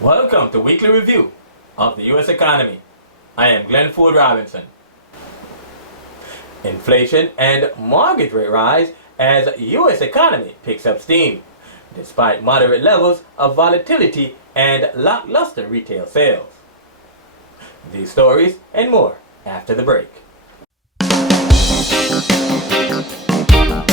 Welcome to Weekly Review of the U.S. Economy. I am Glenn Ford Robinson. Inflation and mortgage rate rise as U.S. economy picks up steam, despite moderate levels of volatility and lackluster retail sales. These stories and more after the break.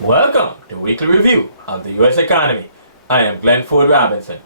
Welcome to Weekly Review of the U.S. Economy. I am Glenn Ford Robinson.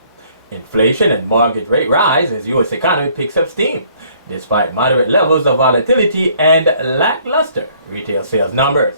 Inflation and mortgage rate rise as U.S. economy picks up steam, despite moderate levels of volatility and lackluster retail sales numbers.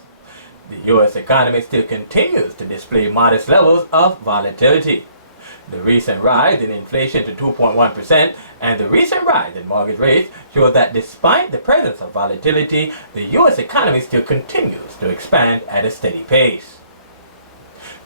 The U.S. economy still continues to display modest levels of volatility. The recent rise in inflation to 2.1% and the recent rise in mortgage rates show that despite the presence of volatility, the U.S. economy still continues to expand at a steady pace.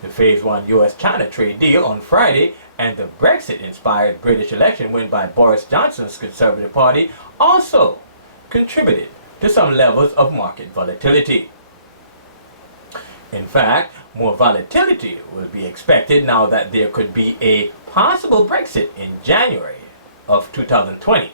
The Phase 1 U.S.-China trade deal on Friday and the Brexit-inspired British election win by Boris Johnson's Conservative Party also contributed to some levels of market volatility. In fact, more volatility will be expected now that there could be a possible Brexit in January of 2020.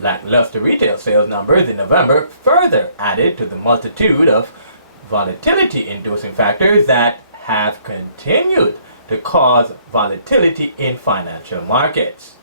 Lackluster retail sales numbers in November further added to the multitude of volatility-inducing factors that have continued to cause volatility in financial markets.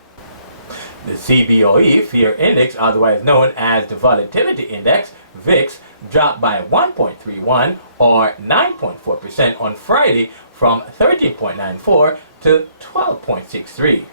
The CBOE Fear Index, otherwise known as the Volatility Index, VIX, dropped by 1.31 or 9.4% on Friday from 13.94 to 12.63.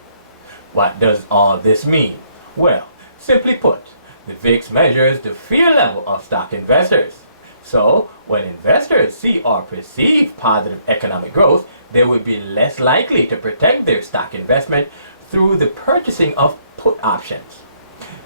What does all this mean? Well, simply put, the VIX measures the fear level of stock investors. So, when investors see or perceive positive economic growth, they would be less likely to protect their stock investment through the purchasing of put options,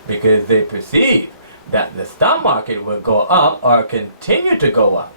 because they perceive that the stock market will go up or continue to go up.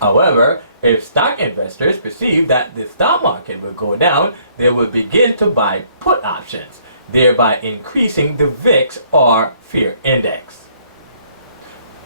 However, if stock investors perceive that the stock market will go down, they will begin to buy put options, thereby increasing the VIX or fear index.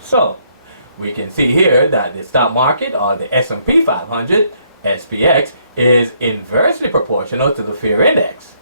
So, we can see here that the stock market or the S&P 500, SPX, is inversely proportional to the fear index.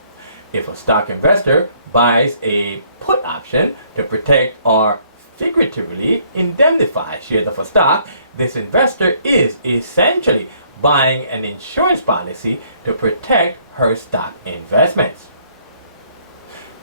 If a stock investor buys a put option to protect or figuratively indemnify shares of a stock, this investor is essentially buying an insurance policy to protect her stock investments.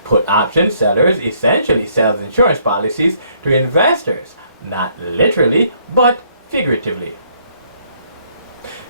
Put option sellers essentially sell insurance policies to investors, not literally but figuratively.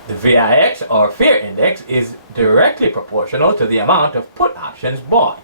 The VIX or fear index is directly proportional to the amount of put options bought.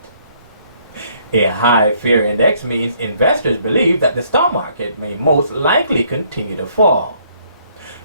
A high fear index means investors believe that the stock market may most likely continue to fall,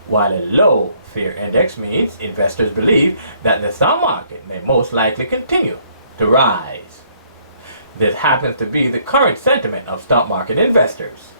while a low fear index means investors believe that the stock market may most likely continue to rise. This happens to be the current sentiment of stock market investors.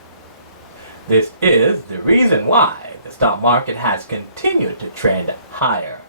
This is the reason why the stock market has continued to trend higher.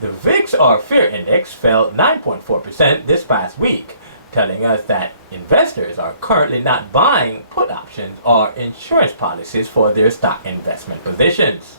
The VIX or fear index fell 9.4% this past week, telling us that investors are currently not buying put options or insurance policies for their stock investment positions.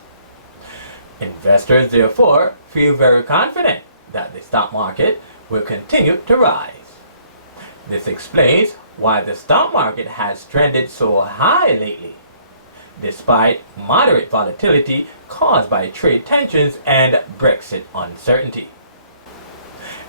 Investors therefore feel very confident that the stock market will continue to rise. This explains why the stock market has trended so high lately. Despite moderate volatility caused by trade tensions and Brexit uncertainty.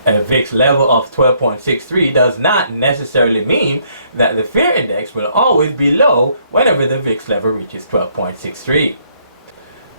A VIX level of 12.63 does not necessarily mean that the fear index will always be low whenever the VIX level reaches 12.63.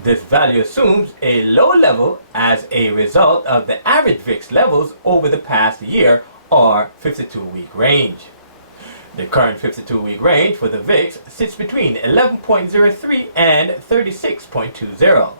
This value assumes a low level as a result of the average VIX levels over the past year or 52-week range. The current 52-week range for the VIX sits between 11.03 and 36.20.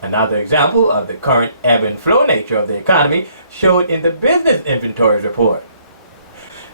Another example of the current ebb and flow nature of the economy showed in the business inventories report.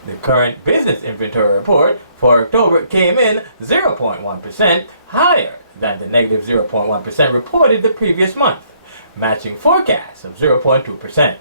The current business inventory report for October came in 0.1% higher than the negative 0.1% reported the previous month, matching forecasts of 0.2%.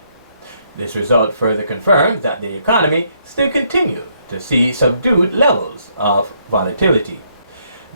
This result further confirms that the economy still continues to see subdued levels of volatility.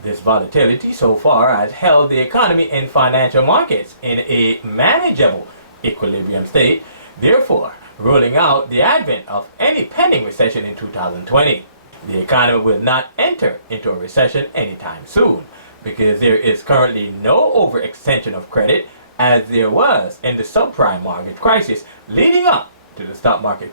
This volatility so far has held the economy and financial markets in a manageable equilibrium state, therefore ruling out the advent of any pending recession in 2020. The economy will not enter into a recession anytime soon because there is currently no overextension of credit as there was in the subprime mortgage crisis leading up to the stock market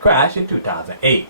crash in 2008.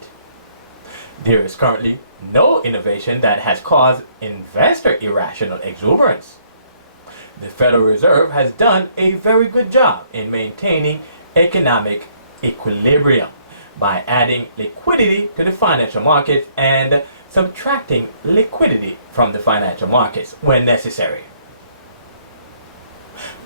There is currently no innovation that has caused investor irrational exuberance. The Federal Reserve has done a very good job in maintaining economic equilibrium by adding liquidity to the financial markets and subtracting liquidity from the financial markets when necessary.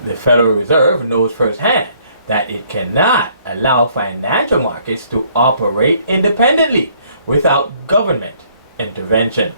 The Federal Reserve knows firsthand that it cannot allow financial markets to operate independently without government intervention.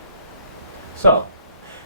So,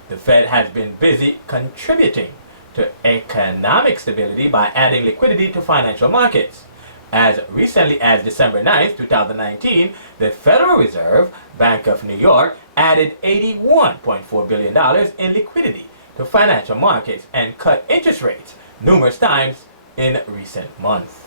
the Fed has been busy contributing to economic stability by adding liquidity to financial markets. As recently as December 9, 2019, the Federal Reserve Bank of New York added $81.4 billion in liquidity to financial markets and cut interest rates numerous times in recent months.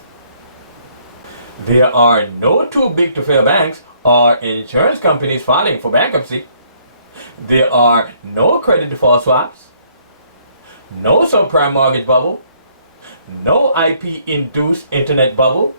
There are no too big to fail banks or insurance companies filing for bankruptcy. There are no credit default swaps, no subprime mortgage bubble, no IP-induced internet bubble,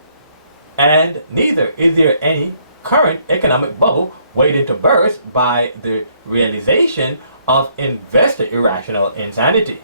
and neither is there any current economic bubble waiting to burst by the realization of investor irrational insanity.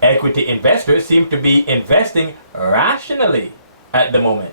Equity investors seem to be investing rationally at the moment.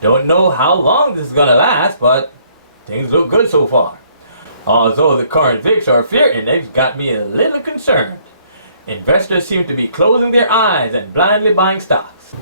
Don't know how long this is going to last, but things look good so far. Although the current VIX or fear index got me a little concerned. Investors seem to be closing their eyes and blindly buying stocks,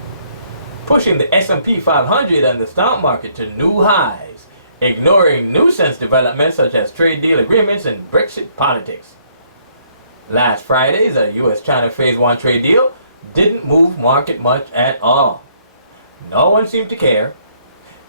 pushing the S&P 500 and the stock market to new highs, ignoring nuisance developments such as trade deal agreements and Brexit politics. Last Friday's US-China Phase 1 trade deal didn't move market much at all. No one seemed to care.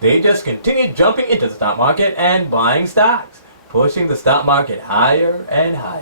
They just continued jumping into the stock market and buying stocks, pushing the stock market higher and higher.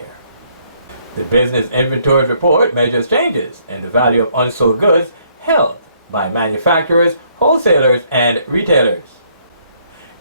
The business inventories report measures changes in the value of unsold goods held by manufacturers, wholesalers, and retailers.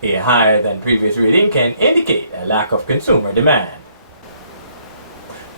A higher than previous reading can indicate a lack of consumer demand.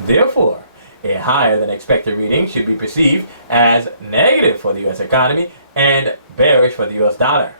Therefore, a higher than expected reading should be perceived as negative for the U.S. economy and bearish for the U.S. dollar,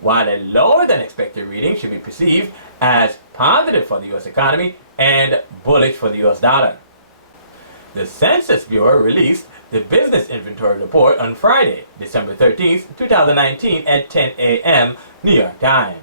while a lower than expected reading should be perceived as positive for the U.S. economy and bullish for the U.S. dollar. The Census Bureau released the Business Inventory Report on Friday, December 13, 2019 at 10 a.m. New York time.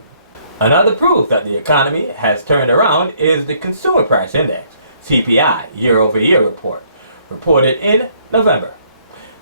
Another proof that the economy has turned around is the Consumer Price Index, CPI, year-over-year report, reported in November.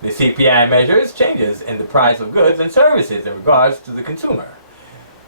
The CPI measures changes in the price of goods and services in regards to the consumer.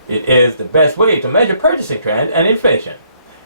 It is the best way to measure purchasing trend and inflation.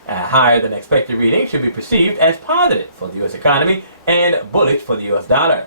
A higher than expected reading should be perceived as positive for the U.S. economy and bullish for the U.S. dollar,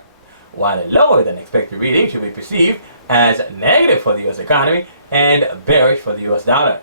while a lower than expected reading should be perceived as negative for the U.S. economy and bearish for the U.S. dollar.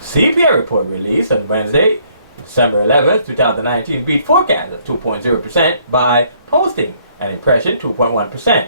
CPI report released on Wednesday, December 11, 2019 beat forecast of 2.0% by posting an impression 2.1%.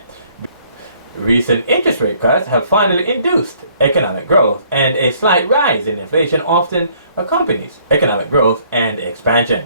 Recent interest rate cuts have finally induced economic growth, and a slight rise in inflation often accompanies economic growth and expansion.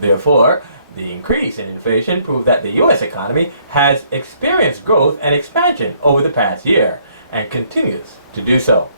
Therefore, the increase in inflation proved that the U.S. economy has experienced growth and expansion over the past year and continues to do so.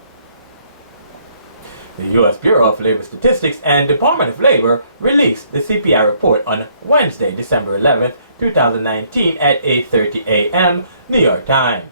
The U.S. Bureau of Labor Statistics and Department of Labor released the CPI report on Wednesday, December 11, 2019 at 8:30 a.m. New York time.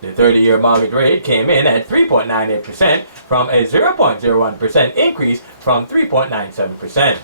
The 30-year mortgage rate came in at 3.98% from a 0.01% increase from 3.97%.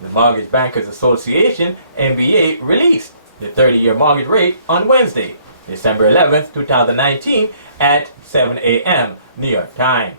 The Mortgage Bankers Association, MBA, released the 30-year mortgage rate on Wednesday, December 11, 2019 at 7 a.m. New York time.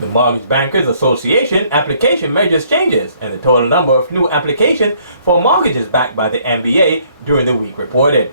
The Mortgage Bankers Association application measures changes in the total number of new applications for mortgages backed by the MBA during the week reported.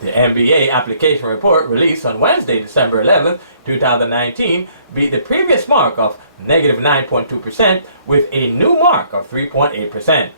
The MBA application report released on Wednesday, December 11, 2019 beat the previous mark of negative 9.2% with a new mark of 3.8%.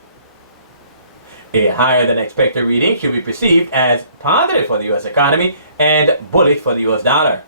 A higher than expected reading should be perceived as positive for the U.S. economy and bullish for the U.S. dollar,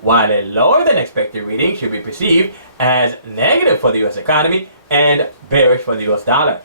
while a lower than expected reading should be perceived as negative for the U.S. economy and bearish for the U.S. dollar.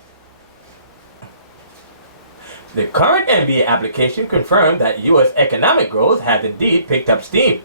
The current MBA application confirmed that U.S. economic growth has indeed picked up steam.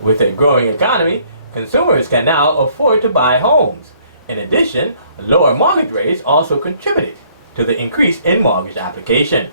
With a growing economy, consumers can now afford to buy homes. In addition, lower mortgage rates also contributed to the increase in mortgage applications.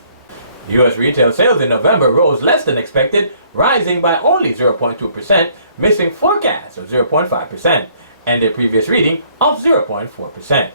U.S. retail sales in November rose less than expected, rising by only 0.2%, missing forecasts of 0.5% and their previous reading of 0.4%,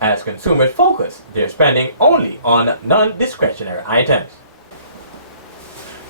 as consumers focus their spending only on non-discretionary items.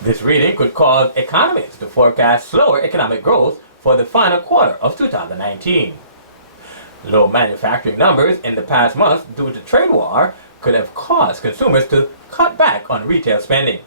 This reading could cause economists to forecast slower economic growth for the final quarter of 2019. Low manufacturing numbers in the past months due to trade war could have caused consumers to cut back on retail spending.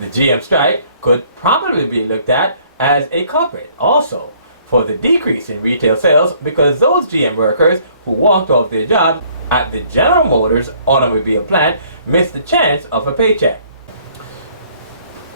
The GM strike could probably be looked at as a culprit also for the decrease in retail sales, because those GM workers who walked off their jobs at the General Motors automobile plant missed the chance of a paycheck.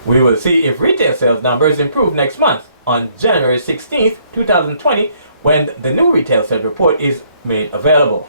We will see if retail sales numbers improve next month on January 16, 2020, when the new retail sales report is made available.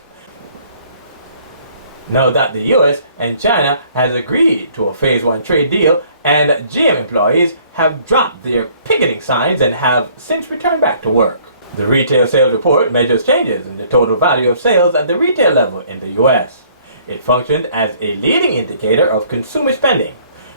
Now that the US and China has agreed to a Phase 1 trade deal, and GM employees have dropped their picketing signs and have since returned back to work. The retail sales report measures changes in the total value of sales at the retail level in the US. It functioned as a leading indicator of consumer spending,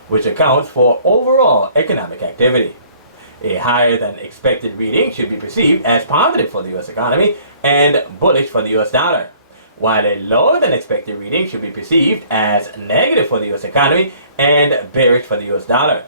which accounts for overall economic activity. A higher than expected reading should be perceived as positive for the US economy and bullish for the US dollar, while a lower than expected reading should be perceived as negative for the US economy and bearish for the US dollar.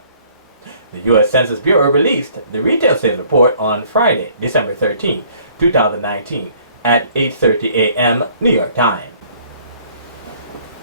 The US Census Bureau released the retail sales report on Friday, December 13, 2019 at 8:30 a.m. New York time.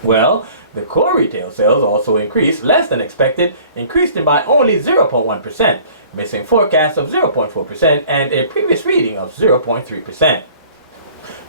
Well, the core retail sales also increased less than expected, increasing by only 0.1%, missing forecasts of 0.4% and a previous reading of 0.3%.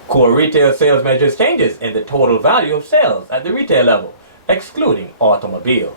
Core retail sales measures changes in the total value of sales at the retail level, excluding automobiles.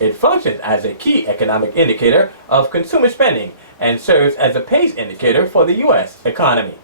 It functions as a key economic indicator of consumer spending and serves as a pace indicator for the U.S. economy.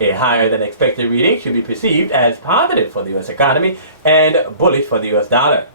A higher than expected reading should be perceived as positive for the U.S. economy and bullish for the U.S. dollar,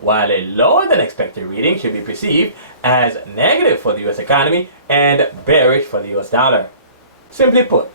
while a lower than expected reading should be perceived as negative for the U.S. economy and bearish for the U.S. dollar. Simply put,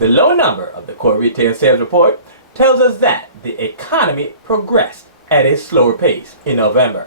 the low number of the core retail sales report tells us that the economy progressed at a slower pace in November.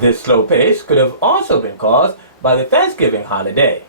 This slow pace could have also been caused by the Thanksgiving holiday,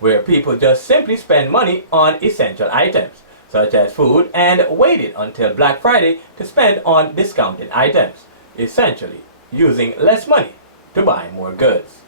where people just simply spend money on essential items, such as food, and waited until Black Friday to spend on discounted items, essentially using less money to buy more goods.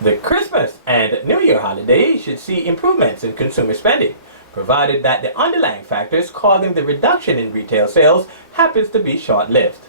The Christmas and New Year holidays should see improvements in consumer spending, provided that the underlying factors causing the reduction in retail sales happens to be short-lived.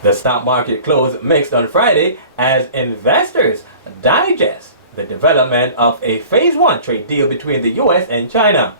The stock market closed mixed on Friday as investors digest the development of a Phase 1 trade deal between the U.S. and China.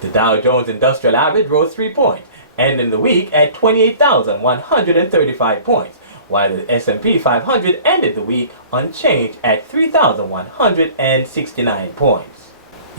The Dow Jones Industrial Average rose 3 points, ending the week at 28,135 points, while the S&P 500 ended the week unchanged at 3,169 points.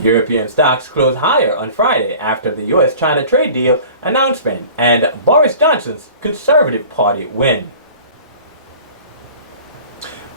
European stocks closed higher on Friday after the US-China trade deal announcement and Boris Johnson's Conservative Party win.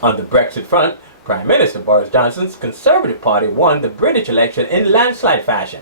On the Brexit front, Prime Minister Boris Johnson's Conservative Party won the British election in landslide fashion,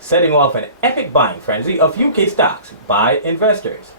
setting off an epic buying frenzy of UK stocks by investors.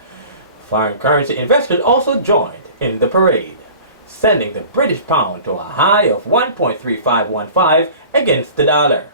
Foreign currency investors also joined in the parade, sending the British pound to a high of 1.3515 against the dollar.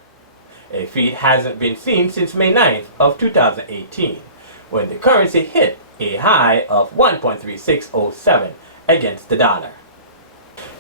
A feat hasn't been seen since May 9th of 2018, when the currency hit a high of 1.3607 against the dollar.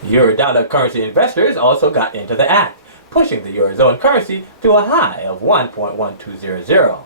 Euro-dollar currency investors also got into the act, pushing the Eurozone currency to a high of 1.1200.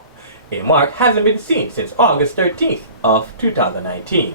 A mark hasn't been seen since August 13th of 2019,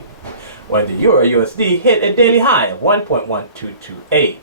when the Euro-USD hit a daily high of 1.1228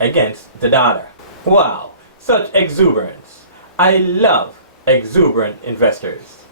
against the dollar. Wow, such exuberance. I love exuberant investors.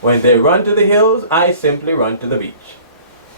When they run to the hills, I simply run to the beach.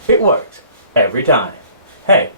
It works every time. Hey,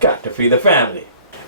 got to feed the family.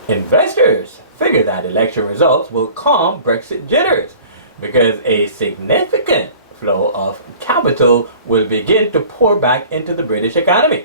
Investors figure that election results will calm Brexit jitters because a significant flow of capital will begin to pour back into the British economy.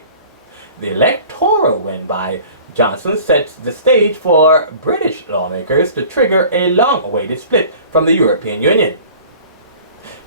The electoral win by Johnson sets the stage for British lawmakers to trigger a long-awaited split from the European Union.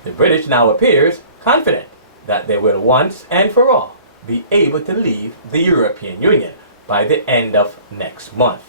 The British now appears confident that they will once and for all be able to leave the European Union by the end of next month,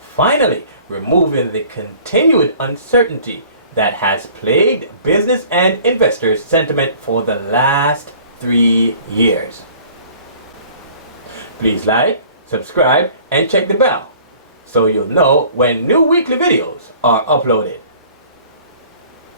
finally removing the continued uncertainty that has plagued business and investors' sentiment for the last 3 years. Please like, subscribe, and check the bell so you'll know when new weekly videos are uploaded.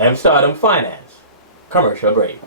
Mstardom Finance, commercial break.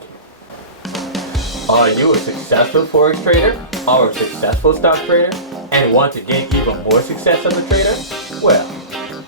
Are you a successful forex trader or a successful stock trader and want to gain even more success as a trader? Well,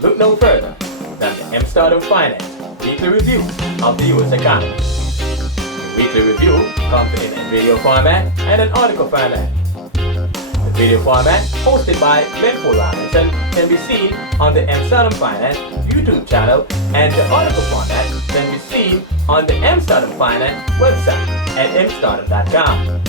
look no further than the Mstardom Finance weekly review of the U.S. economy. The weekly review comes in a video format and an article format. The video format, hosted by Glenn Robinson, can be seen on the Mstardom Finance YouTube channel, and the article format can be seen on the Mstardom Finance website at mstardom.com.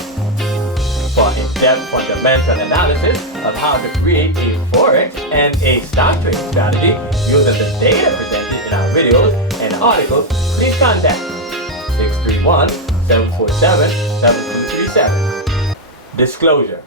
For in-depth fundamental analysis of how to create a forex and a stock trading strategy using the data presented in our videos and articles, please contact 631-747-7237. Disclosure: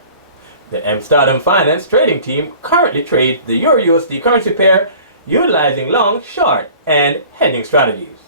the Mstardom Finance trading team currently trades the Euro-USD currency pair utilizing long, short, and hedging strategies.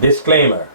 Disclaimer: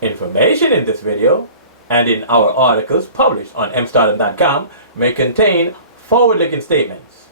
information in this video and in our articles published on mstardom.com may contain forward-looking statements,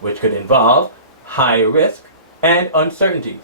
which could involve high risk and uncertainties.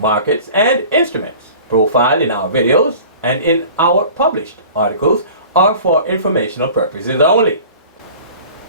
Markets and instruments profiled in our videos and in our published articles are for informational purposes only,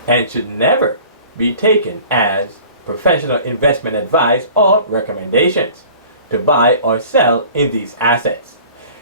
and should never be taken as professional investment advice or recommendations to buy or sell in these assets.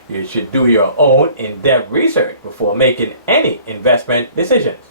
You should do your own in-depth research before making any investment decisions.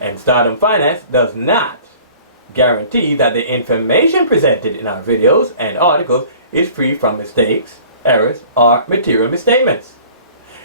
Mstardom Finance does not guarantee that the information presented in our videos and articles is free from mistakes, errors, or material misstatements.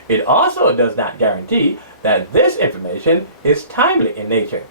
It also does not guarantee that this information is timely in nature.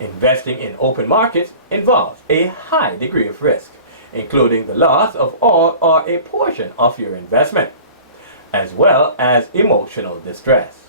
Investing in open markets involves a high degree of risk, including the loss of all or a portion of your investment, as well as emotional distress.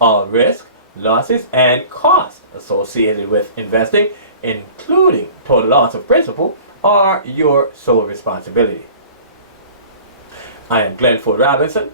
All risk, losses, and costs associated with investing, including total loss of principal, are your sole responsibility. I am Glenn Robinson.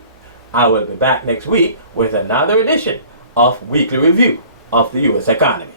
I will be back next week with another edition of Weekly Review of the U.S. Economy.